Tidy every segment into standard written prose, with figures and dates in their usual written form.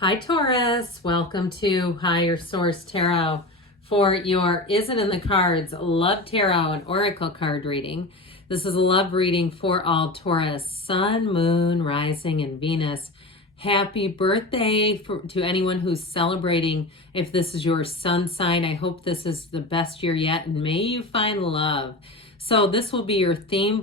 Hi Taurus, welcome to Higher Source Tarot for your Is It in the Cards Love Tarot and Oracle card reading. This is a love reading for all Taurus, Sun, Moon, Rising, and Venus. Happy birthday to anyone who's celebrating. If this is your sun sign, I hope this is the best year yet and may you find love. So this will be your theme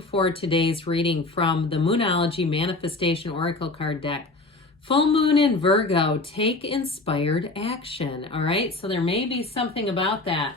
for today's reading from the Moonology Manifestation Oracle card deck. Full moon in Virgo, take inspired action. All right, so there may be something about that.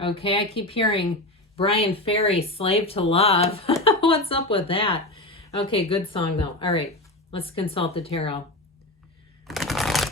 Okay, I keep hearing Brian Ferry, Slave to Love. What's up with that? Okay, good song though. All right, let's consult the tarot.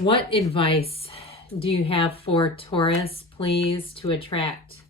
What advice do you have for Taurus, please, to attract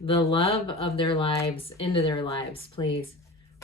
the love of their lives into their lives, please?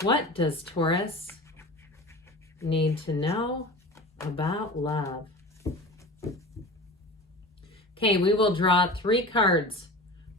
What does Taurus need to know about love? Okay, we will draw 3 cards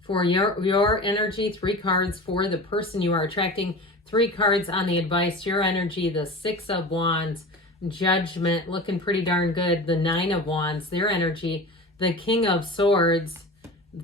for your energy, 3 cards for the person you are attracting, 3 cards on the advice, your energy, the 6 of Wands, Judgment, looking pretty darn good, the 9 of Wands, their energy, the King of Swords,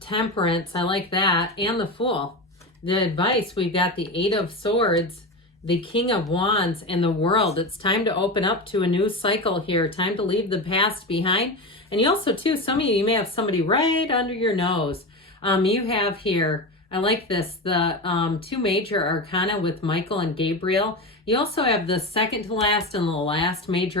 Temperance, I like that, and the Fool. The advice, we've got the 8 of Swords, the King of Wands, and the World. It's time to open up to a new cycle here. Time to leave the past behind. And you also, too, some of you may have somebody right under your nose. You have here, I like this, the 2 major arcana with Michael and Gabriel. You also have the second to last and the last major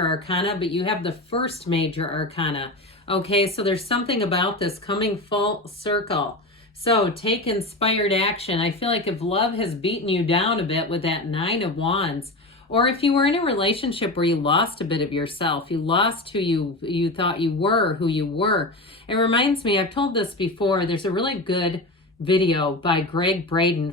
arcana, but you have the first major arcana. Okay, so there's something about this coming full circle. So take inspired action. I feel like if love has beaten you down a bit with that 9 of Wands, or if you were in a relationship where you lost a bit of yourself, you lost who you thought you were, who you were. It reminds me, I've told this before, there's a really good video by Greg Braden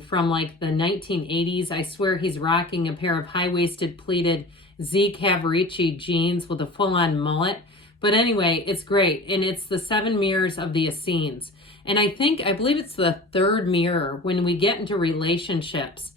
from like the 1980s. I swear he's rocking a pair of high-waisted pleated Z Cavaricci jeans with a full-on mullet. But anyway, it's great. And it's the 7 mirrors of the Essenes. And I believe it's the 3rd mirror when we get into relationships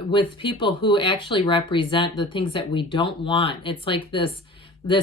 with people who actually represent the things that we don't want. It's like this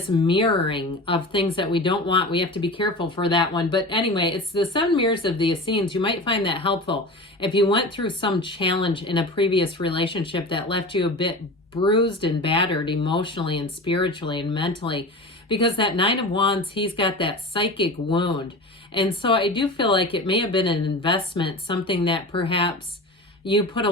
mirroring of things that we don't want. We have to be careful for that one. But anyway, it's the 7 mirrors of the Essenes. You might find that helpful if you went through some challenge in a previous relationship that left you a bit bruised and battered emotionally and spiritually and mentally. Because that 9 of Wands, he's got that psychic wound. And so I do feel like it may have been an investment, something that perhaps you put a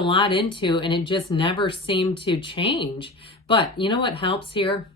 lot into and it just never seemed to change. But you know what helps here?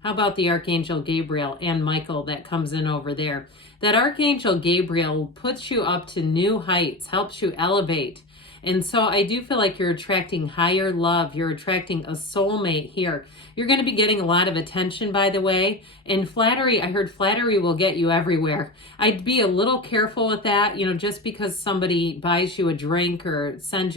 How about the Archangel Gabriel and Michael that comes in over there? That Archangel Gabriel puts you up to new heights, helps you elevate. And so I do feel like you're attracting higher love. You're attracting a soulmate here. You're going to be getting a lot of attention, by the way. And flattery, I heard flattery will get you everywhere. I'd be a little careful with that. You know, just because somebody buys you a drink or sends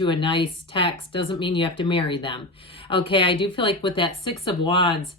you a nice text doesn't mean you have to marry them. Okay, I do feel like with that 6 of Wands,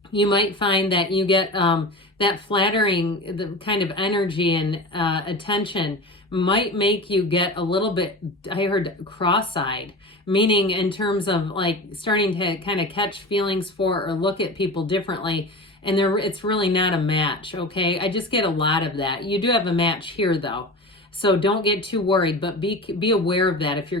you might find that you get that flattering the kind of energy and attention might make you get a little bit, I heard, cross-eyed, meaning in terms of like starting to kind of catch feelings for or look at people differently, and it's really not a match, okay? I just get a lot of that. You do have a match here, though, so don't get too worried, but be aware of that. If you're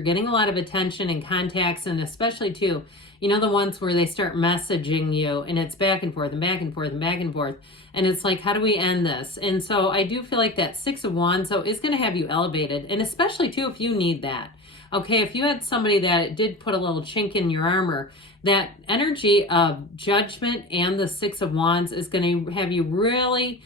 getting a lot of attention and contacts, and especially, too, you know, the ones where they start messaging you and it's back and forth and back and forth and back and forth. And it's like, how do we end this? And so I do feel like that 6 of Wands, though, is going to have you elevated. And especially, too, if you need that. Okay, if you had somebody that did put a little chink in your armor, that energy of Judgment and the 6 of Wands is going to have you really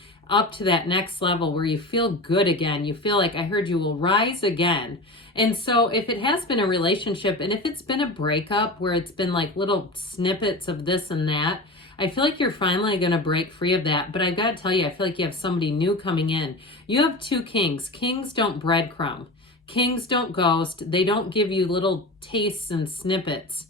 up to that next level where you feel good again. You feel like, I heard, you will rise again. And so if it has been a relationship and if it's been a breakup where it's been like little snippets of this and that, I feel like you're finally going to break free of that. But I got to tell you, I feel like you have somebody new coming in. You have 2 kings. Kings don't breadcrumb. Kings don't ghost. They don't give you little tastes and snippets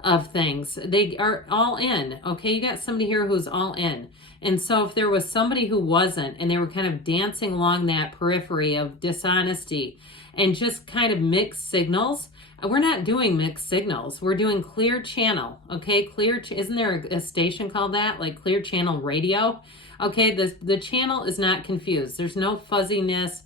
of things. They are all in. Okay, you got somebody here who's all in. And so if there was somebody who wasn't, and they were kind of dancing along that periphery of dishonesty and just kind of mixed signals, we're not doing mixed signals. We're doing clear channel, okay? Isn't there a station called that? Like clear channel radio? Okay, the channel is not confused. There's no fuzziness.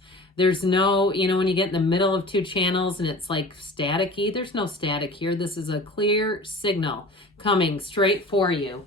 There's no, you know, when you get in the middle of two channels and it's like staticky, there's no static here. This is a clear signal coming straight for you.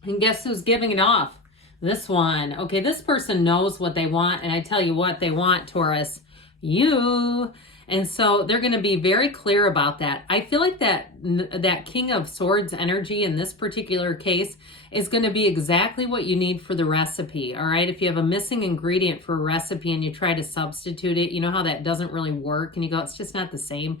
And guess who's giving it off? This one. Okay, this person knows what they want, and I tell you what they want, Taurus. You. And so they're going to be very clear about that. I feel like that King of Swords energy in this particular case is going to be exactly what you need for the recipe. All right. If you have a missing ingredient for a recipe and you try to substitute it, you know how that doesn't really work and you go, it's just not the same.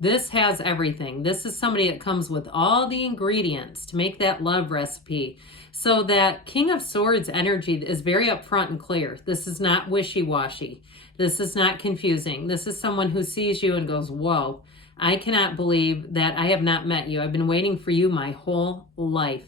This has everything. This is somebody that comes with all the ingredients to make that love recipe. So that King of Swords energy is very upfront and clear. This is not wishy-washy. This is not confusing. This is someone who sees you and goes, whoa, I cannot believe that I have not met you. I've been waiting for you my whole life.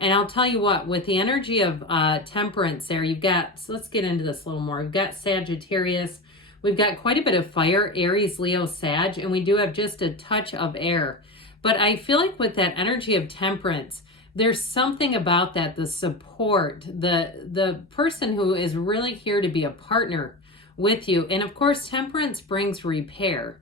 And I'll tell you what, with the energy of temperance there, you've got, so let's get into this a little more. We've got Sagittarius. We've got quite a bit of fire, Aries, Leo, Sag, and we do have just a touch of air. But I feel like with that energy of temperance, there's something about that, the support, the person who is really here to be a partner with you. And of course, temperance brings repair.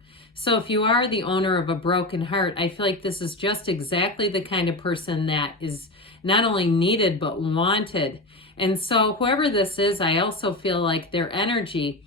So if you are the owner of a broken heart, I feel like this is just exactly the kind of person that is not only needed, but wanted. And so whoever this is, I also feel like their energy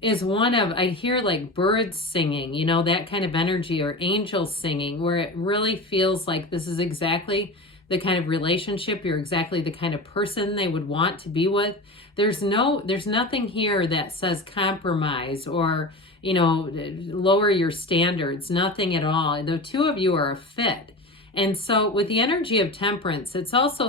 is one of, I hear like birds singing, you know, that kind of energy, or angels singing, where it really feels like this is exactly the kind of relationship, you're exactly the kind of person they would want to be with. There's nothing here that says compromise or, you know, lower your standards, nothing at all. The two of you are a fit. And so with the energy of temperance, it's also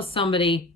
somebody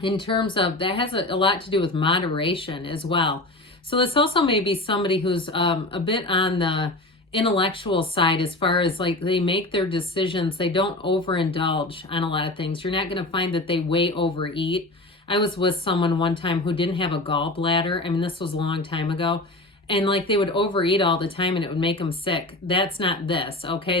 in terms of, that has a lot to do with moderation as well. So this also may be somebody who's a bit on the intellectual side, as far as like they make their decisions, they don't overindulge on a lot of things. You're not going to find that they way overeat. I was with someone one time who didn't have a gallbladder. I mean, this was a long time ago. And like they would overeat all the time and it would make them sick. That's not this, okay?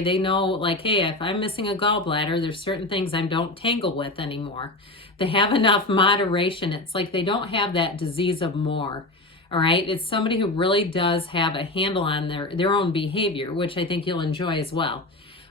They know like, hey, if I'm missing a gallbladder, there's certain things I don't tangle with anymore. They have enough moderation. It's like they don't have that disease of more. All right, it's somebody who really does have a handle on their own behavior, which I think you'll enjoy as well.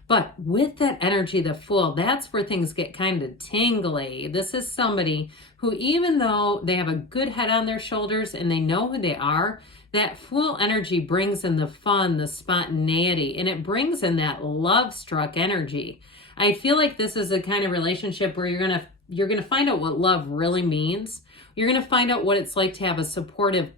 But with that energy, the Fool, that's where things get kind of tingly. This is somebody who, even though they have a good head on their shoulders and they know who they are, that Fool energy brings in the fun, the spontaneity, and it brings in that love-struck energy. I feel like this is a kind of relationship where you're gonna find out what love really means. You're going to find out what it's like to have a supportive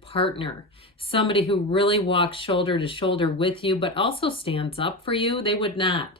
partner, somebody who really walks shoulder to shoulder with you, but also stands up for you. They would not,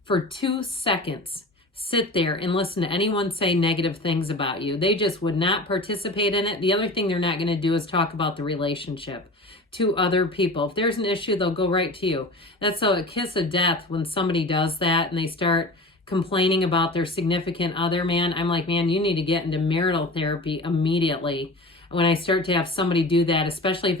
for 2 seconds, sit there and listen to anyone say negative things about you. They just would not participate in it. The other thing they're not going to do is talk about the relationship to other people. If there's an issue, they'll go right to you. That's so a kiss of death when somebody does that and they start complaining about their significant other, man. I'm like, man, you need to get into marital therapy immediately. When I start to have somebody do that, especially if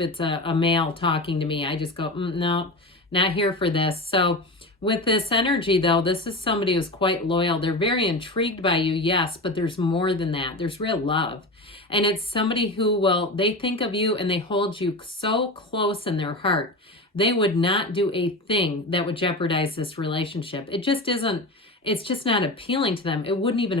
it's a male talking to me, I just go, no, not here for this. So with this energy, though, this is somebody who's quite loyal. They're very intrigued by you, yes, but there's more than that. There's real love. And it's somebody who they think of you and they hold you so close in their heart. They would not do a thing that would jeopardize this relationship. It just isn't. It's just not appealing to them. It wouldn't even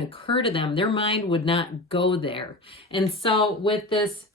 occur to them. Their mind would not go there. And so with this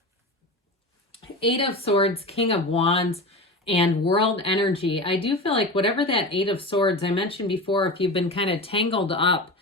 8 of Swords, King of Wands, and World energy, I do feel like whatever that 8 of Swords, I mentioned before, if you've been kind of tangled up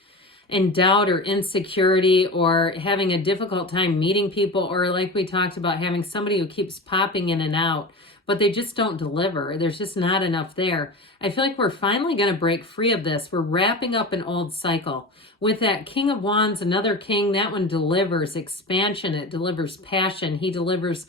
in doubt or insecurity or having a difficult time meeting people, or like we talked about, having somebody who keeps popping in and out, but they just don't deliver. There's just not enough there. I feel like we're finally going to break free of this. We're wrapping up an old cycle. With that King of Wands, another king, that one delivers expansion. It delivers passion. He delivers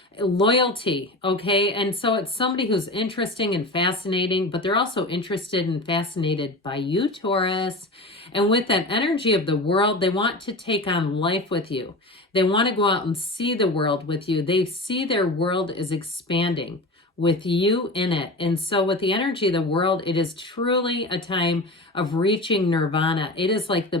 loyalty, okay? And so it's somebody who's interesting and fascinating, but they're also interested and fascinated by you, Taurus. And with that energy of the World, they want to take on life with you. They want to go out and see the world with you. They see their world is expanding. with you in it. And so with the energy of the world, it is truly a time of reaching nirvana. It is like the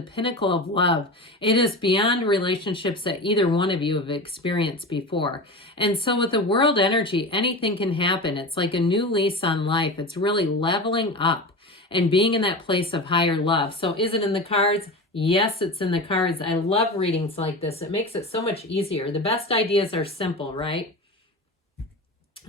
pinnacle of love. It is beyond relationships that either one of you have experienced before. And so with the world energy, anything can happen. It's like a new lease on life. It's really leveling up and being in that place of higher love. So is it in the cards? Yes, it's in the cards. I love readings like this. It makes it so much easier. The best ideas are simple, right?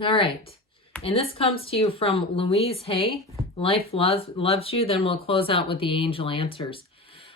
All right. And this comes to you from Louise Hay. Life loves you. Then we'll close out with the angel answers.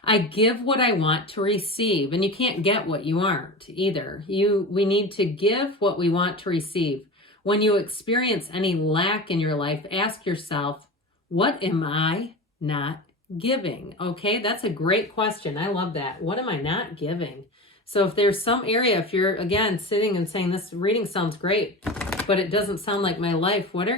I give what I want to receive. And you can't get what you aren't either. We need to give what we want to receive. When you experience any lack in your life, ask yourself, what am I not giving? Okay, that's a great question. I love that. What am I not giving? So if there's some area, if you're, again, sitting and saying this reading sounds great, but it doesn't sound like my life, what are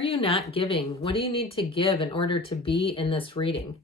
you not giving? What do you need to give in order to be in this reading?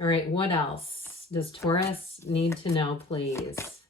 All right, what else does Taurus need to know, please?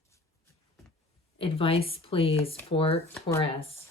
Advice, please, for Taurus.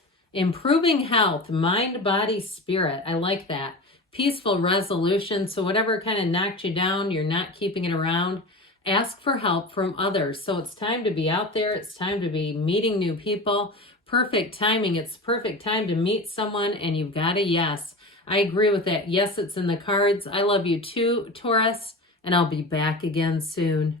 Improving health, mind, body, spirit. I like that. Peaceful resolution. So whatever kind of knocked you down, you're not keeping it around. Ask for help from others. So it's time to be out there. It's time to be meeting new people. Perfect timing. It's perfect time to meet someone and you've got a yes. I agree with that. Yes, it's in the cards. I love you too, Taurus, and I'll be back again soon.